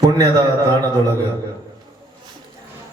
ಪುಣ್ಯದ ತಾಣದೊಳಗೆ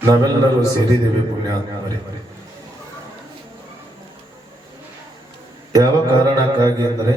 ನಾವೆಲ್ಲರೂ ಸೇರಿದ್ದೇವೆ. ಪುಣ್ಯ ಯಾವ ಕಾರಣಕ್ಕಾಗಿ ಅಂದರೆ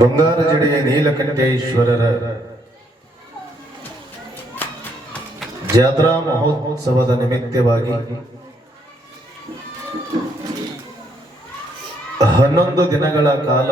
ಬಂಗಾರ ಜಡಿಯ ನೀಲಕಂಠೇಶ್ವರರ ಜಾತ್ರಾ ಮಹೋತ್ಸವದ ನಿಮಿತ್ತವಾಗಿ 11 ದಿನಗಳ ಕಾಲ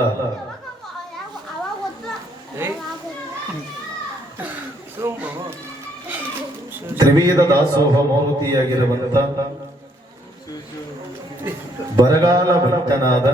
ತ್ರಿವೇದ ದಾಸೋಹ ಮೂರ್ತಿಯಾಗಿರುವಂತ ಬರಗಾಲ ಭಕ್ತನಾದ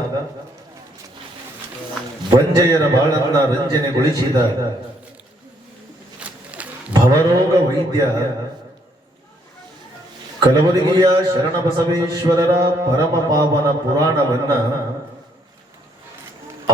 ಬಂಜೆಯರ ಬಾಳನ್ನ ರಂಜನೆಗೊಳಿಸಿದ ಭವರೋಗ ವೈದ್ಯ ಕಲಬುರಗಿಯ ಶರಣಬಸವೇಶ್ವರರ ಪರಮ ಪಾವನ ಪುರಾಣವನ್ನ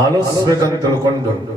ಆಲಿಸಬೇಕಂತ ತಿಳ್ಕೊಂಡು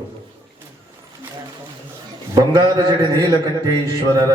ಬಂಗಾರ ಜಡಿ ನೀಲಕಂಠೇಶ್ವರರ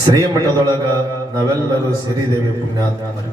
ಶ್ರೀಮಠದೊಳಗ ನಾವೆಲ್ಲರೂ ಸೇರಿದ್ದೇವೆ. ಪುಣ್ಯಾತ್ಮರು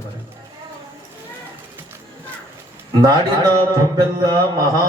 ನಾಡಿನ ತುಂಬೆಲ್ಲ ಮಹಾ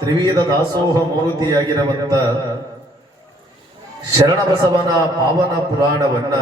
ತ್ರಿವೇದ ದಾಸೋಹ ಮೂರ್ತಿಯಾಗಿರುವಂತ ಶರಣಬಸವನ ಪಾವನ ಪುರಾಣವನ್ನ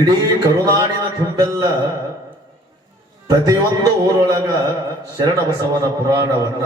ಇಡೀ ಕರುನಾಡಿನ ತುಂಬೆಲ್ಲ ಪ್ರತಿಯೊಂದು ಊರೊಳಗ ಶರಣಬಸವನ ಪುರಾಣವನ್ನ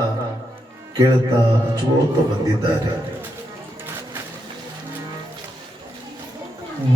ಕೇಳುತ್ತಾ ಹಚ್ಚುತ್ತಾ ಬಂದಿದ್ದಾರೆ.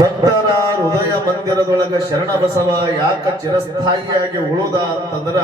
ಭಕ್ತರ ಹೃದಯ ಮಂದಿರದೊಳಗ ಶರಣಬಸವ ಯಾಕ ಚಿರಸ್ಥಾಯಿಯಾಗಿ ಉಳುದ ಅಂತಂದ್ರ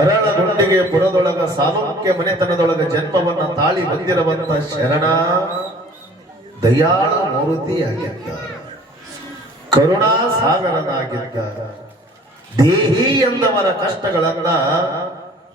ಅರಳಗುಂಡಿಗೆ ಪುರದೊಳಗ ಸಾಲೋಕ್ಯ ಮನೆತನದೊಳಗ ಜನ್ಮವನ್ನ ತಾಳಿ ಬಂದಿರುವಂತ ಶರಣ ದಯಾಳ ಮೂರ್ತಿಯಾಗಿದ್ದ, ಕರುಣಾ ಸಾಗರನಾಗಿದ್ದ, ದೇಹಿ ಎಂದವರ ಕಷ್ಟಗಳನ್ನ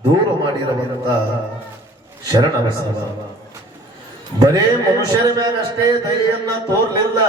ದೂರ ಮಾಡಿರುವಂತ ಶರಣಬಸವ ಬರೇ ಮನುಷ್ಯರ ಮೇಲಷ್ಟೇ ದಯೆಯನ್ನ ತೋರ್ಲಿಲ್ಲ,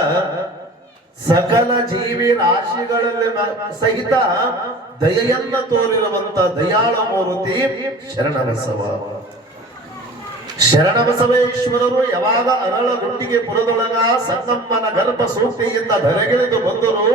ಸಕಲ ಜೀವಿ ರಾಶಿಗಳಲ್ಲಿ ಸಹಿತ ದಯೆಯನ್ನ ತೋರಿರುವಂತ ದಯಾಳ ಮೂರ್ತಿ ಶರಣಬಸವ. ಶರಣಬಸವೇಶ್ವರರು ಯಾವಾಗ ಅರಳಗುಂಡಿಗೆ ಪುರದೊಳಗ ಸಂಗಮ್ಮನ ಗರ್ಭ ಸೂಕ್ತಿಯಿಂದ ಧರೆಗಿಳಿದು ಬಂದರು,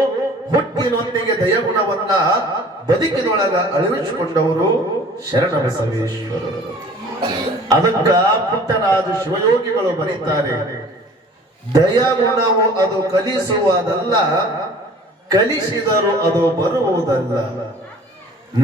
ಹುಟ್ಟಿನೊಂದಿಗೆ ದಯಗುಣವನ್ನ ಬದುಕಿನೊಳಗ ಅಳವಡಿಸಿಕೊಂಡವರು ಶರಣಬಸವೇಶ್ವರರು. ಅದಕ್ಕ ಪುಟ್ಟರಾಜು ಶಿವಯೋಗಿಗಳು ಬರೀತಾರೆ, ದಯಗುಣವು ಅದು ಕಲಿಸುವುದಲ್ಲ, ಕಲಿಸಿದರು ಅದು ಬರುವುದಲ್ಲ,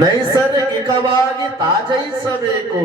ನೈಸರ್ಗಿಕವಾಗಿ ತಾಜೈಸಬೇಕು,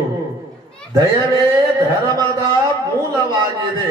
ದಯವೇ ಧರ್ಮದ ಮೂಲವಾಗಿದೆ,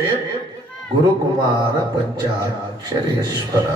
ಗುರುಕುಮಾರ ಪಂಚಾಕ್ಷರೇಶ್ವರ.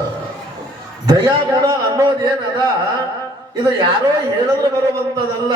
ದಯಾಗುಣ ಅನ್ನೋದೇನದ ಇದು ಯಾರೋ ಹೇಳಿದ್ರು ಬರುವಂತದಲ್ಲ,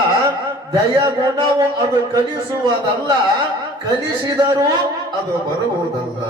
ದಯಗುಣವು ಅದು ಕಲಿಸುವುದಲ್ಲ, ಕಲಿಸಿದರೂ ಅದು ಬರುವುದಲ್ಲ,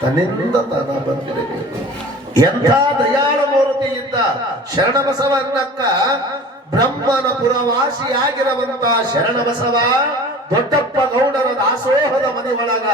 ತನ್ನಿಂದ ತಾನ ಬಂದಿರಬೇಕು. ಎಂಥ ದಯಾಳ ಮೂರ್ತಿಯಿಂದ ಶರಣಬಸವನ್ನಕ್ಕ ಬ್ರಹ್ಮನ ಪುರವಾಸಿಯಾಗಿರುವಂತ ಶರಣಬಸವ ದೊಡ್ಡಪ್ಪ ಗೌಡರ ದಾಸೋಹದ ಮನೆಯೊಳಗ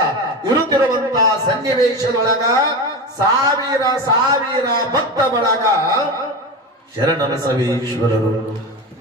ಇರುತ್ತಿರುವಂತ ಸನ್ನಿವೇಶದೊಳಗ ಸಾವಿರ ಸಾವಿರ ಭಕ್ತ ಬಳಗ ಶರಣಬಸವೇಶ್ವರರು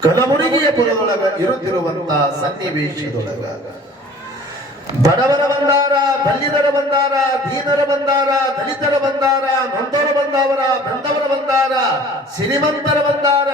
ಕಲಬುರಗಿಯ ಪುರದೊಳಗ ಇರುತ್ತಿರುವಂತ ಸನ್ನಿವೇಶದೊಳಗ ಬಡವರ ಬಂದಾರ, ಬಲ್ಲಿದರ ಬಂದಾರ, ದೀನರ ಬಂದಾರ, ದಲಿತರ ಬಂದಾರ, ನೊಂದವರು ಬಂದವರ, ಬಂದವರ ಬಂದಾರ, ಶ್ರೀಮಂತರ ಬಂದಾರ,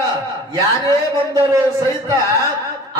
ಯಾರೇ ಬಂದರು ಸಹಿತ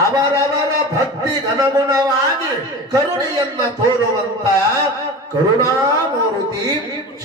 ಅವರವರ ಭಕ್ತಿಗನುಗುಣವಾಗಿ ಕರುಣೆಯನ್ನ ತೋರುವಂತ ಕರುಣಾಮೂರ್ತಿ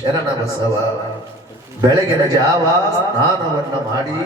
ಶರಣಬಸವ. ಬೆಳಗಿನ ಜಾವ ಸ್ನಾನವನ್ನ ಮಾಡಿ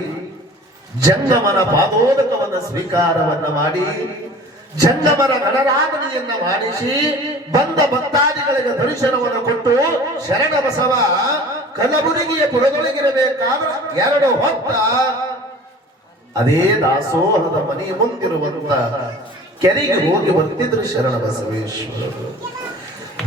ಜಂಗಮನ ಪಾದೋದಕವನ್ನ ಸ್ವೀಕಾರವನ್ನ ಮಾಡಿ ಜಂಗಮರ ಗಣರಾಧನೆಯನ್ನ ಮಾಡಿಸಿ ಬಂದ ಭಕ್ತಾದಿಗಳಿಗೆ ದರ್ಶನವನ್ನು ಕೊಟ್ಟು ಶರಣಬಸವ ಕಲಬುರಗಿಯ ಪುರದೊಳಗಿರಬೇಕಾದ 2 ಹೊತ್ತ ಅದೇ ದಾಸೋಹದ ಮನೆ ಮುಂದಿರುವಂತ ಕೆರೆಗೆ ಹೋಗಿ ಬರ್ತಿದ್ರು ಶರಣಬಸವೇಶ್ವರರು.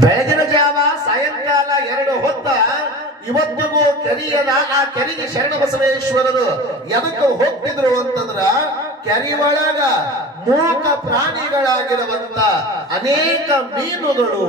ಬೆಳಗಿನ ಜಾವ ಸಾಯಂಕಾಲ 2 ಹೊತ್ತ ಇವತ್ತಿಗೂ ಕೆರೆಯದ ಆ ಕೆರೆಗೆ ಶರಣಬಸವೇಶ್ವರರು ಎದಕ್ಕೆ ಹೋಗ್ತಿದ್ರು ಅಂತಂದ್ರ ಕೆರೆ ಒಳಗ ಮೂಕ ಪ್ರಾಣಿಗಳಾಗಿರುವಂತ ಅನೇಕ ಮೀನುಗಳು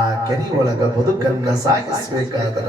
ಆ ಕೆರೆ ಒಳಗ ಬದುಕನ್ನ ಸಾಗಿಸಬೇಕಾದ್ರ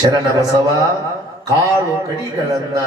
ಶರಣಬಸವ ಕಾಳು ಕಡಿಗಳನ್ನ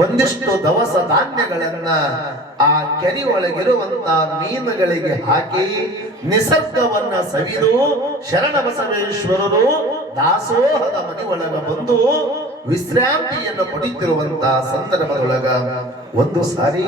ಒಂದಿಷ್ಟು ದವಸ ಧಾನ್ಯಗಳನ್ನ ಆ ಕೆರೆ ಒಳಗಿರುವಂತ ಮೀನುಗಳಿಗೆ ಹಾಕಿ ನಿಸರ್ಗವನ್ನ ಸವಿದು ಶರಣಬಸವೇಶ್ವರರು ದಾಸೋಹದ ಮನೆ ಒಳಗ ಬಂದು ವಿಶ್ರಾಂತಿಯನ್ನು ಪಡೆಯುತ್ತಿರುವಂತಹ ಸಂದರ್ಭದೊಳಗ ಒಂದು ಸಾರಿ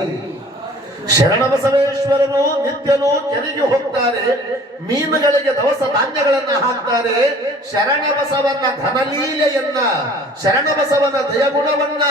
ಶರಣಬಸವೇಶ್ವರರು ನಿತ್ಯನೂ ಕೆರೆಗೆ ಹೋಗ್ತಾರೆ, ಮೀನುಗಳಿಗೆ ದವಸ ಧಾನ್ಯಗಳನ್ನ ಹಾಕ್ತಾರೆ. ಶರಣಬಸವನ ಘನಲೀಲೆಯನ್ನ, ಶರಣಬಸವನ ದಯಗುಣವನ್ನ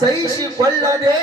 ಸಹಿಸಿಕೊಳ್ಳದೆ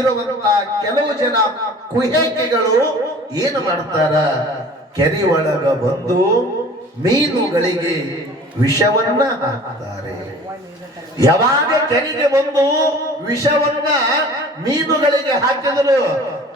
ಇರುವಂತಹ ಕೆಲವು ಜನ ಕುಹೇಕಿಗಳು ಏನು ಮಾಡ್ತಾರ, ಕೆರೆ ಒಳಗ ಬಂದು ಮೀನುಗಳಿಗೆ ವಿಷವನ್ನ ಹಾಕ್ತಾರೆ. ಯಾವಾಗ ಕೆರೆಗೆ ಬಂದು ವಿಷವನ್ನ ಮೀನುಗಳಿಗೆ ಹಾಕಿದರು,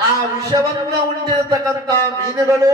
ಆ ವಿಷವನ್ನ ಉಂಡಿರತಕ್ಕಂತ ಮೀನುಗಳು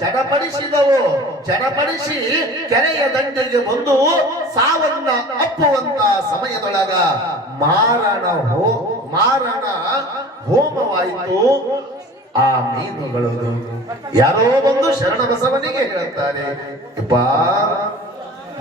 ಚಡಪಡಿಸಿದವು. ಚಡಪಡಿಸಿ ಕೆರೆಯ ದಂಡೆಗೆ ಬಂದು ಸಾವನ್ನ ಅಪ್ಪುವಂತ ಸಮಯದೊಳಗ ಮಾರಣ ಹೋಮವಾಯಿತು. ಆ ಮೀನುಗಳು ಯಾರೋ ಬಂದು ಶರಣಬಸವನಿಗೆ ಹೇಳುತ್ತಾರೆ,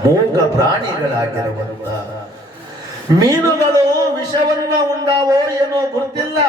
ಮೂಕ ಪ್ರಾಣಿಗಳಾಗಿರುವಂತ ಮೀನುಗಳು ವಿಷವನ್ನ ಉಂಡಾವೋ ಏನೋ ಗೊತ್ತಿಲ್ಲ,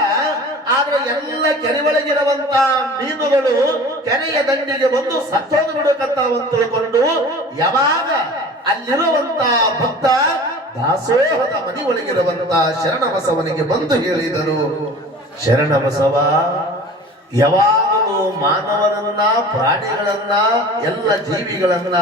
ಆದ್ರೆ ಎಲ್ಲ ಕೆರೆ ಒಳಗಿರುವಂತ ಮೀನುಗಳು ಕೆರೆಯ ದಂಡಿಗೆ ಬಂದು ಸತ್ತೋದು ಬಿಡಕತ್ತಾವಂತ ತಿಳ್ಕೊಂಡು ಯಾವಾಗ ಅಲ್ಲಿರುವಂತ ಭಕ್ತ ದಾಸೋಹದ ಮನೆ ಒಳಗಿರುವಂತ ಶರಣಬಸವನಿಗೆ ಬಂದು ಹೇಳಿದರು, ಶರಣಬಸವ ಯಾವಾಗಲೂ ಮಾನವರನ್ನ, ಪ್ರಾಣಿಗಳನ್ನ, ಎಲ್ಲ ಜೀವಿಗಳನ್ನ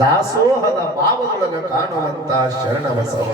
ದಾಸೋಹದ ಭಾವದೊಳಗೆ ಕಾಣುವಂತ ಶರಣಬಸವ,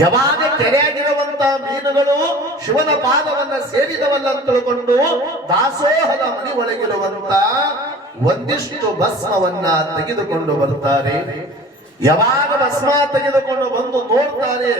ಯಾವಾಗ ಕೆರೆಯಾಗಿರುವಂತ ಮೀನುಗಳು ಶಿವನ ಪಾದವನ್ನ ಸೇರಿದವಲ್ಲ ಅಂತ ತಿಳ್ಕೊಂಡು ದಾಸೋಹದ ಮನೆ ಒಳಗಿರುವಂತ ಒಂದಿಷ್ಟು ಭಸ್ಮವನ್ನ ತೆಗೆದುಕೊಂಡು ಬರ್ತಾರೆ. ಯಾವಾಗ ಭಸ್ಮ ತೆಗೆದುಕೊಂಡು ಬಂದು ನೋಡ್ತಾರೆ,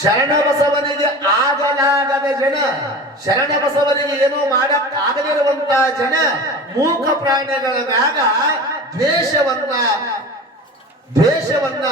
ಶರಣಬಸವನಿಗೆ ಆಗಲಾಗದ ಜನ, ಶರಣಬಸವನಿಗೆ ಏನೋ ಮಾಡಕ್ ಆಗದಿರುವಂತ ಜನ ಮೂಕ ಪ್ರಾಣಿಗಳ ಮ್ಯಾಗ ದ್ವೇಷವನ್ನ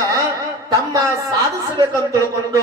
ತಮ್ಮ ಸಾಧಿಸಬೇಕಂತ ತಿಳ್ಕೊಂಡು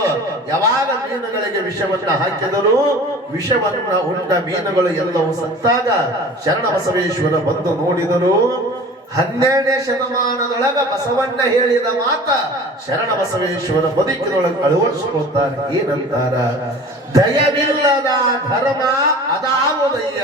ಯಾವಾಗ ಮೀನುಗಳಿಗೆ ವಿಷವನ್ನ ಹಾಕಿದರು, ವಿಷವನ್ನ ಉಂಡ ಮೀನುಗಳು ಎಲ್ಲವೂ ಸತ್ತಾಗ ಶರಣಬಸವೇಶ್ವರ ಬಂದು ನೋಡಿದರು. 12ನೇ ಶತಮಾನದೊಳಗ ಬಸವಣ್ಣ ಹೇಳಿದ ಮಾತ ಶರಣಬಸವೇಶ್ವರ ಬದುಕಿನೊಳಗೆ ಅಳವಡಿಸಿಕೊಳ್ತಾರೆ. ಏನಂತಾರ, ದಯವಿಲ್ಲದ ಧರ್ಮ ಅದಾವುದಯ್ಯ,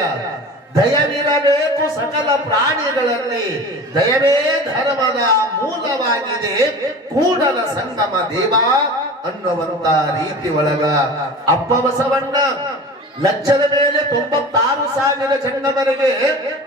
ದಯವಿರಬೇಕು ಸಕಲ ಪ್ರಾಣಿಗಳಲ್ಲಿ, ದಯವೇ ಧರ್ಮದ ಮೂಲವಾಗಿದೆ, ಕೂಡಲ ಸಂಗಮ ದೇವ ಅನ್ನುವಂತ ರೀತಿ ಒಳಗ ಅಪ್ಪ ಬಸವಣ್ಣ ಲಕ್ಷದ ಮೇಲೆ 96,000 ಜನವರೆಗೆ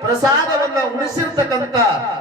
ಪ್ರಸಾದವನ್ನ ಉಳಿಸಿರ್ತಕ್ಕಂಥ,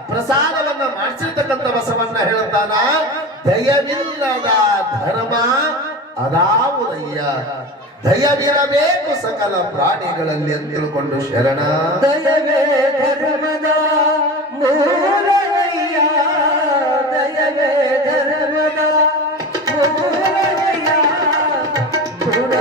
ಪ್ರಸಾದವನ್ನ ಮಾಡಿಸಿರ್ತಕ್ಕಂಥ ಬಸವಣ್ಣ ಹೇಳ್ತಾನ, ದಯವಿಲ್ಲದ ಧರ್ಮ ಅದಾವುದಯ್ಯ, ದಯವಿರಬೇಕು ಸಕಲ ಪ್ರಾಣಿಗಳಲ್ಲಿ ಅಂತ ತಿಳ್ಕೊಂಡು ಶರಣ ದಯವೇ ಧರ್ಮದ ಮೂಲ